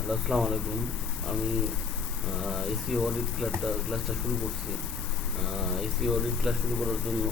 Hello, আসসালামু আলাইকুম। আমি এসইও অডিট ক্লাসটা শুরু করছি। এসইও অডিট ক্লাস শুরু করার জন্য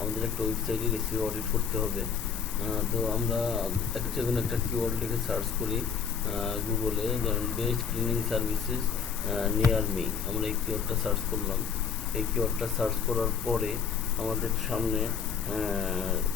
আমাদের একটা ওয়েবসাইটের এসইও অডিট করতে হবে। তো আমরা যে কোনো একটা কিওয়ার্ড লিখে সার্চ করি গুগলে, ধরেন best cleaning services near me. আমরা এই কিওয়ার্ডটা সার্চ করলাম। এই কিওয়ার্ডটা সার্চ করার পরে আমাদের সামনে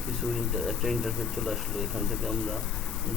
কিছু একটা ইন্টারফেস চলে আসলো। এখান থেকে আমরা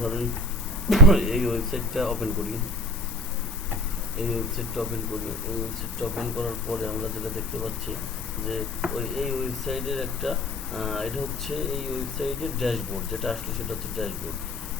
ধরেন এই ওয়েবসাইটটা ওপেন করি। এই ওয়েবসাইটটা ওপেন করার পরে আমরা যেটা দেখতে পাচ্ছি যে এই ওয়েবসাইটের একটা এটা হচ্ছে এই ওয়েবসাইটের ড্যাশবোর্ড। যেটা আসলে সেটা হচ্ছে ড্যাশবোর্ড।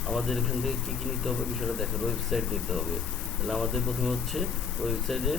আমাদের এখান থেকে কী কী নিতে হবে বিষয়টা দেখার, ওয়েবসাইট নিতে হবে। তাহলে আমাদের প্রথমে হচ্ছে ওয়েবসাইটে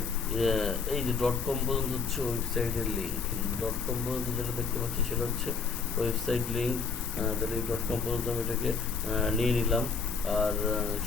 এই যে ডট কম পর্যন্ত হচ্ছে ওয়েবসাইটের লিঙ্ক। ডট কম পর্যন্ত যেটা দেখতে পাচ্ছি সেটা হচ্ছে ওয়েবসাইট লিঙ্ক। তাহলে এই ডট কম পর্যন্ত আমি এটাকে নিয়ে নিলাম। আর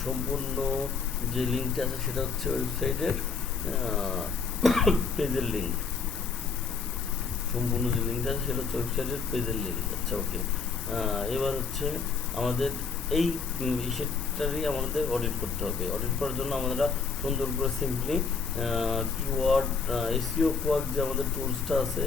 সম্পূর্ণ যে লিঙ্কটা আছে সেটা হচ্ছে ওয়েবসাইটের পেজের লিঙ্ক। সম্পূর্ণ যে লিঙ্কটা আছে সেটা হচ্ছে ওয়েবসাইটের পেজের লিঙ্ক। আচ্ছা, ওকে। এবার হচ্ছে আমাদের এই সেটারই আমাদের অডিট করতে হবে। অডিট করার জন্য আমরা সুন্দর করে সিম্পলি কিওয়ার্ড এসইও কোয়াক যে আমাদের টুলসটা আছে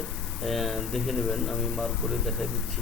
দেখে নেবেন। আমি মার্ক করে দেখাই দিচ্ছি।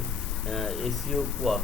এসইও কোয়াক,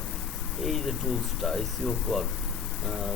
এই যে টুলসটা এসইও কোয়াক,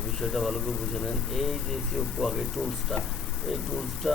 বিষয়টা ভালো করে বুঝে নেন। এই যে এসইও কোয়াক এই টুলসটা এই টুলসটা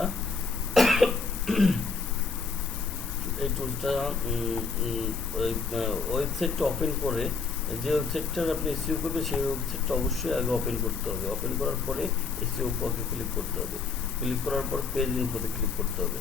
ওয়েবসাইটটা ওপেন করে, যে ওয়েবসাইটটার আপনি এসইও করবেন সেই ওয়েবসাইটটা অবশ্যই আগে ওপেন করতে হবে। ওপেন করার পরে এসইও কোয়াকে ক্লিক করতে হবে। ক্লিক করার পর পেজ ইনফোতে ক্লিক করতে হবে।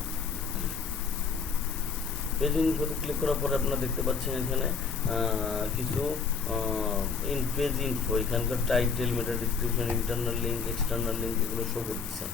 পেজ ইনফোতে ক্লিক করার পরে আপনারা দেখতে পাচ্ছেন এখানে কিছু পেজ ইনফো, এখানকার title, meta description, internal link, external link এগুলো শো করতেছে।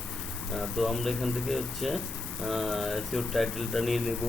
তো আমরা এখান থেকে হচ্ছে এসইও টাইটেলটা নিয়ে নেব।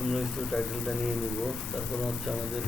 আমরা এসইও টাইটেলটা নিয়ে নিব। তারপর হচ্ছে আমাদের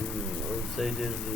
ওয়েবসাইটের যে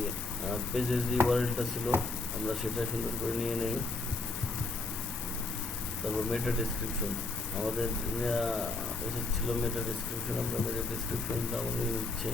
পেজের যে ইউআরএলটা ছিল আমরা সেটা সুন্দর করে নিয়ে নেই। তারপর মেটা ডিসক্রিপশন আমাদের এসেছিল, মেটা ডিসক্রিপশন আমরা মেটা ডিসক্রিপশনটা আমরা নিয়ে নিচ্ছি।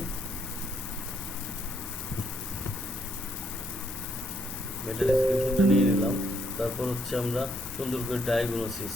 মেটা ডিসক্রিপশনটা নিয়ে নিলাম। তারপর হচ্ছে আমরা সুন্দর করে ডায়াগনোসিস,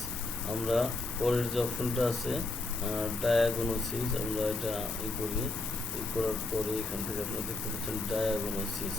আমরা পরের যে অপশনটা আছে ডায়াগনোসিস, আমরা এটা করি। করার পরে এখান থেকে আপনারা দেখতে পাচ্ছেন ডায়াগনোসিস।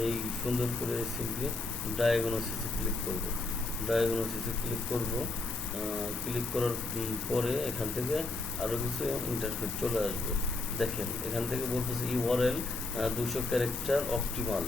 এই সুন্দর করে সিম্পলি ডায়াগনোসিসে ক্লিক করব। ক্লিক করার পরে এখান থেকে আরও কিছু ইন্টারফেস চলে আসবে। দেখেন এখান থেকে বলতেছে ইউআরএল 200 ক্যারেক্টার অপটিমাল,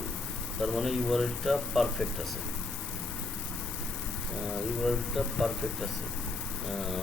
তার মানে ইউআরএলটা পারফেক্ট আছে।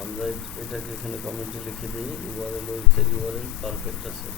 আমরা এটাকে এখানে কমেন্টে লিখে দিই, ওয়েবসাইট ইউআরএল পারফেক্ট আছে।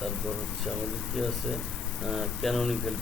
তারপর হচ্ছে আমাদের কি আছে, ক্যানোনিক্যাল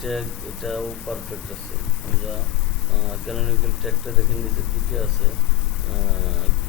ট্যাগ এটাও পারফেক্ট আছে। আমরা ক্যানোনিক্যাল ট্যাগটা দেখে নিতে কী কী আছে।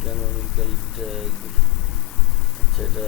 ক্যানোনিক্যাল ট্যাগ, আচ্ছা এটা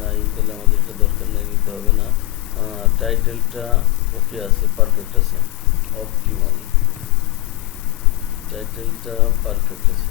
নাই, তাহলে আমাদের এটা দরকার নাই, নিতে হবে না। টাইটেলটা ওকে আছে, পারফেক্ট আছে, অপটিমাল, টাইটেলটা পারফেক্ট আছে।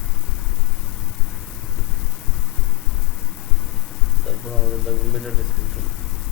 তারপর আমাদের লাগবে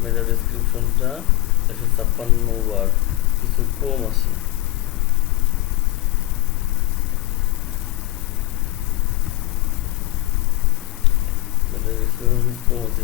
মেটা ডিসক্রিপশনটা 156 ওয়ার্ড, কিছু কম আছে।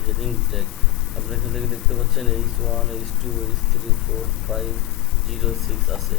হেডিং ট্যাগ আপনি এখান থেকে দেখতে পাচ্ছেন H1, H2, H3, 4, 5, 0, 6 আছে।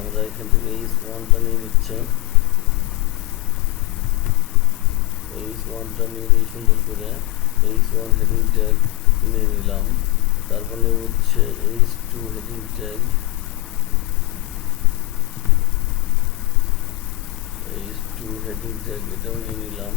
আমরা এখান থেকে H1টা নিয়ে নিচ্ছি। H1টা নিয়ে নিই সুন্দর করে। H1 হেডিং ট্যাগ নিয়ে নিলাম। তারপরে হচ্ছে H2 হেডিং ট্যাগ, এটাও নিয়ে নিলাম।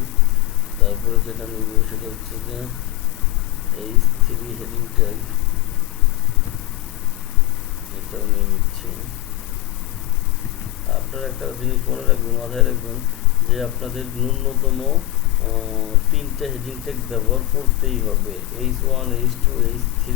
তারপরে যেটা নেব সেটা হচ্ছে যে H3 হেডিং ট্যাগ, এটাও নিয়ে নিচ্ছি। আপনারা একটা জিনিস মনে রাখবেন, মাথায় রাখবেন যে আপনাদের ন্যূনতম 3টে হেডিং ট্যাগ ব্যবহার করতেই হবে। H1, H2, H3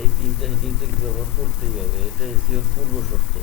এই 3টে হেডিং ট্যাগ ব্যবহার করতেই হবে, এটা এসইওর পূর্ব শর্ত।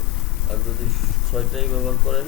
আর যদি 6টাই ব্যবহার করেন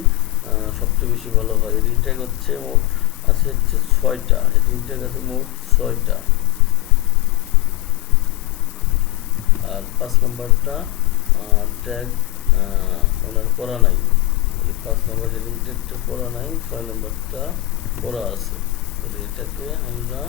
সবচেয়ে বেশি ভালো হয়। হেডিং ট্যাগ হচ্ছে মোট আছে হচ্ছে 6টা, হেডিং ট্যাগ আছে মোট 6টা। আর আর 5 নাম্বারটা ট্যাগ ওনার করা নাই, 5 নাম্বার হেডিং ট্যাগটা করা নাই, 6 নাম্বারটা করা আছে। তাহলে এটাকে আমরা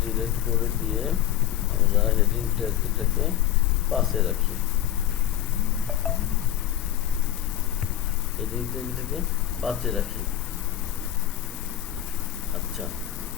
ডিলিট করে দিয়ে আমরা হেডিং ট্যাগ এটাকে 5-এ রাখি, হেডিং ট্যাগ এটাকে 5-এ রাখি। আচ্ছা,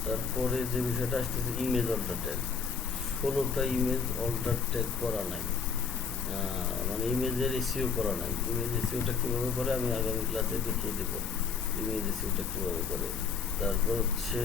তারপরে যে বিষয়টা আসতেছে ইমেজ অল্টার ট্যাগ, 16টা ইমেজ অল্টার ট্যাগ করা নাই, মানে ইমেজের এসইও করা নাই। ইমেজ এসইওটা কীভাবে করে আমি আগামী ক্লাসে দেখিয়ে দেবো ইমেজ এসইওটা কীভাবে করে। তারপর হচ্ছে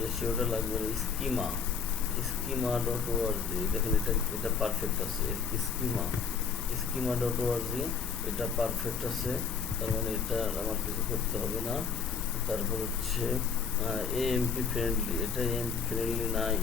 রেশিওটা লাগবে স্কিমা ডট ওআরজি, দেখেন এটা পারফেক্ট আছে, স্কিমা ডট ওআরজি এটা পারফেক্ট আছে, তার মানে এটা আমার কিছু করতে হবে না। তারপর হচ্ছে এএমপি ফ্রেন্ডলি, এটা এএমপি ফ্রেন্ডলি নাই,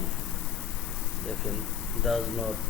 দেখেন does not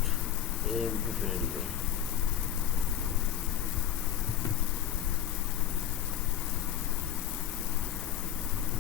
AMP friendly.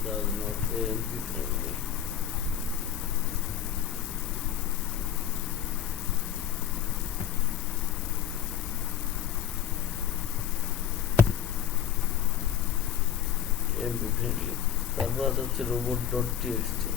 does not AMP friendly. AMP friendly। তারপর হচ্ছে রোবট ডট টিএক্সটি,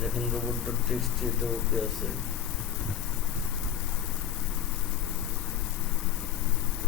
দেখেন রোবট ডট টিএক্সটি এটা ওকে আছে,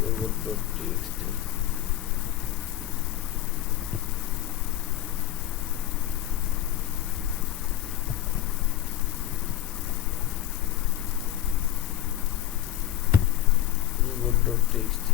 রোবট ডট টিএক্সটি। টেক্সট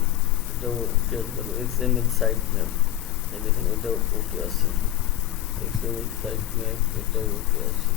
এটা ওকে আছে। এক্সএমএল সাইট ম্যাপ, দেখেন এটাও ওকে আছে, এক্সএমএল সাইট ম্যাপ এটাও ওকে আছে।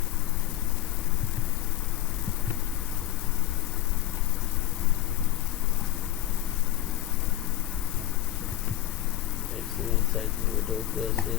এক্সএমএল সাইট ম্যাপ এটা ওকে আছে।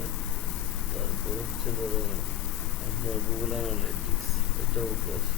তারপর হচ্ছে ধরেন আপনার গুগল অ্যানালিটিক্স এটা ওকে আছে,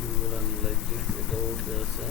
গুগল অ্যানালিটিক্স এটা ওকে আছে।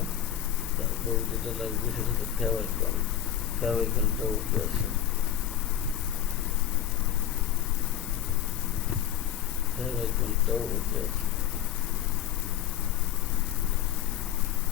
তারপর যেটা লাগবে সেটা হচ্ছে ফেভাইকনটা ওকে আছে, ফেভাইকনটাও ওকে আছে।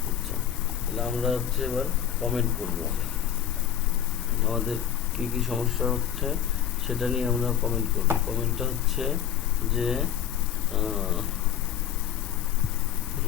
আচ্ছা, তাহলে আমরা হচ্ছে এবার কমেন্ট করব, আমাদের কী কী সমস্যা হচ্ছে সেটা নিয়ে আমরা কমেন্ট করব। কমেন্টটা হচ্ছে যে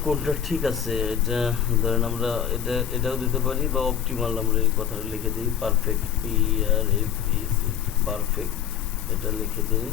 কোডটা ঠিক আছে, এটা ধরেন আমরা এটাও দিতে পারি বা অপটিমাল আমরা এই কথাটা লিখে দিই, পারফেক্ট PRFEC পারফেক্ট এটা লিখে দিই,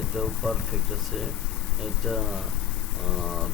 এটাও পারফেক্ট আছে। এটা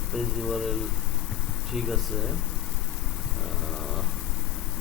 পেজ ইউআরএল ঠিক আছে,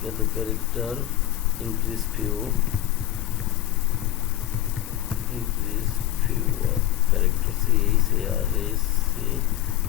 কত character increase few character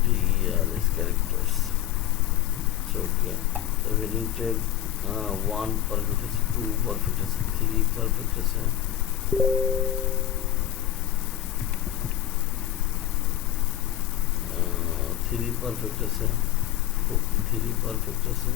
CHARACTERS characters. So okay, the heading tag 1 perfect আছে, 2 perfect আছে, 3 perfect আছে, 3 perfect আছে, 3 perfect আছে।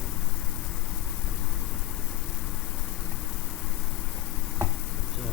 আচ্ছা,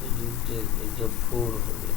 heading tag এটা 4 হবে,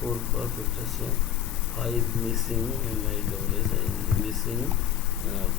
4 perfect আছে, 5 মিসিং মিসিং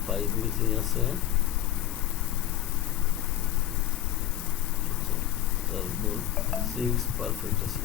5 মিসিং আছে। তারপর 6 পারফেক্ট আছে,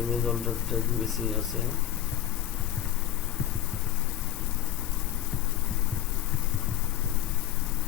ইমেজ অল্টার ট্যাগ মিসিং আছে।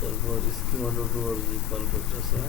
তারপর স্কিমা ডট ওআরজি পারফেক্ট আছে,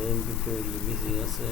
AMP ফ্রেন্ডলি মিসিং আছে,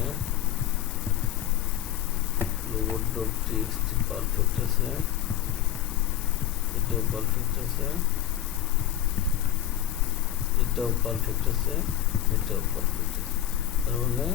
রোবট ডট টিএক্সটি পারফেক্ট আছে, এটাও পারফেক্ট আছে, এটাও পারফেক্ট আছে, এটাও পারফেক্ট আছে। তার মানে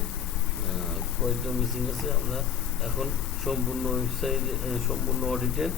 কয়েকটা মিসিং আছে। আমরা এখন সম্পূর্ণ ওয়েবসাইটে সম্পূর্ণ অডিটের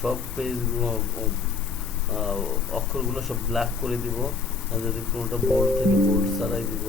সব পেজগুলো অক্ষরগুলো সব ব্ল্যাক করে দিব, যদি কোনোটা বোল্ড থেকে বোল্ড ছাড়াই দিব।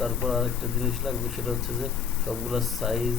তারপর আরেকটা জিনিস লাগবে, সেটা হচ্ছে যে সবগুলোর সাইজ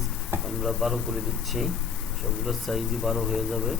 আমরা 12 করে দিচ্ছি, সবগুলোর সাইজই 12 হয়ে যাবে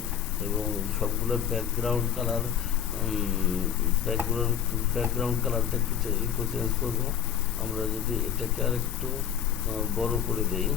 এবং সবগুলোর ব্যাকগ্রাউন্ড কালার ব্যাকগ্রাউন্ড ব্যাকগ্রাউন্ড কালারটা একটু চেঞ্জ করবো। আমরা যদি এটাকে আর একটু বড় করে দেই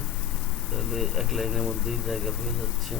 তাহলে এক লাইনের মধ্যেই জায়গা পেয়ে যাচ্ছে।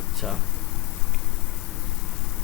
আচ্ছা,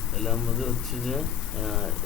তাহলে আমাদের হচ্ছে যে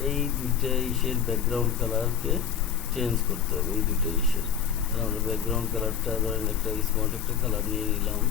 এই দুইটা ইসের ব্যাকগ্রাউন্ড কালারকে চেঞ্জ করতে হবে। এই দুইটা ইসের তাহলে আমরা ব্যাকগ্রাউন্ড কালারটা ধরেন একটা স্মার্ট একটা কালার নিয়ে নিলাম,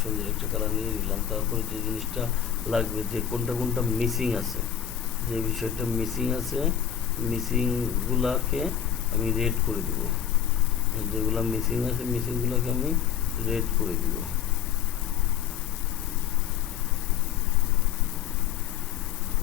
সুন্দর একটা কালার নিয়ে নিলাম। তারপরে যে জিনিসটা লাগবে যে কোনটা কোনটা মিসিং আছে, যে বিষয়টা মিসিং আছে মিসিংগুলাকে আমি রেড করে দিব। যেগুলো মিসিং আছে মিসিংগুলোকে আমি রেড করে দিব।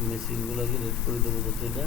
মিসিংগুলোকে রেড করে দেবো যাতে এটা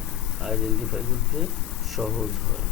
আইডেন্টিফাই করতে সহজ হয়।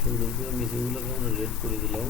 সুন্দর করে মিসিংগুলোকে আমরা রেড করে দিলাম,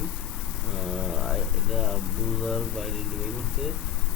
এটা বোঝার বা আইডেন্টিফাই করতে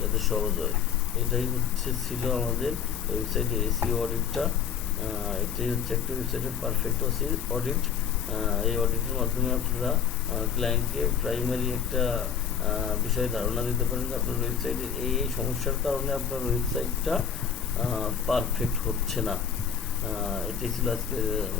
যাতে সহজ হয়। এটাই হচ্ছে ছিল আমাদের ওয়েবসাইটে এসইও অডিটটা। এটাই হচ্ছে একটা ওয়েবসাইটের পারফেক্ট অডিট। এই অডিটের মাধ্যমে আপনারা ক্লায়েন্টকে প্রাইমারি একটা বিষয়ে ধারণা দিতে পারেন যে আপনার ওয়েবসাইটের এই সমস্যার কারণে আপনার ওয়েবসাইটটা পারফেক্ট হচ্ছে না। এটাই ছিল আজকে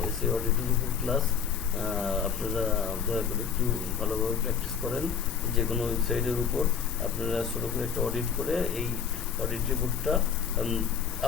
এসইও অডিটের উপর ক্লাস। আপনারা দয়া করে একটু ভালোভাবে প্র্যাকটিস করেন। যে কোনো ওয়েবসাইটের উপর আপনারা ছোটো করে একটা অডিট করে এই অডিট রিপোর্টটা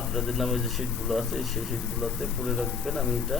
আপনাদের নামে যে শিটগুলো আছে সেই শিটগুলোতে পড়ে রাখবেন। আমি এটা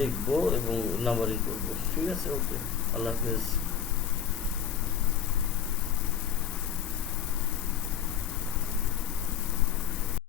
দেখবো এবং নাম্বারিং করবো। ঠিক আছে, ওকে, আল্লাহ হাফেজ।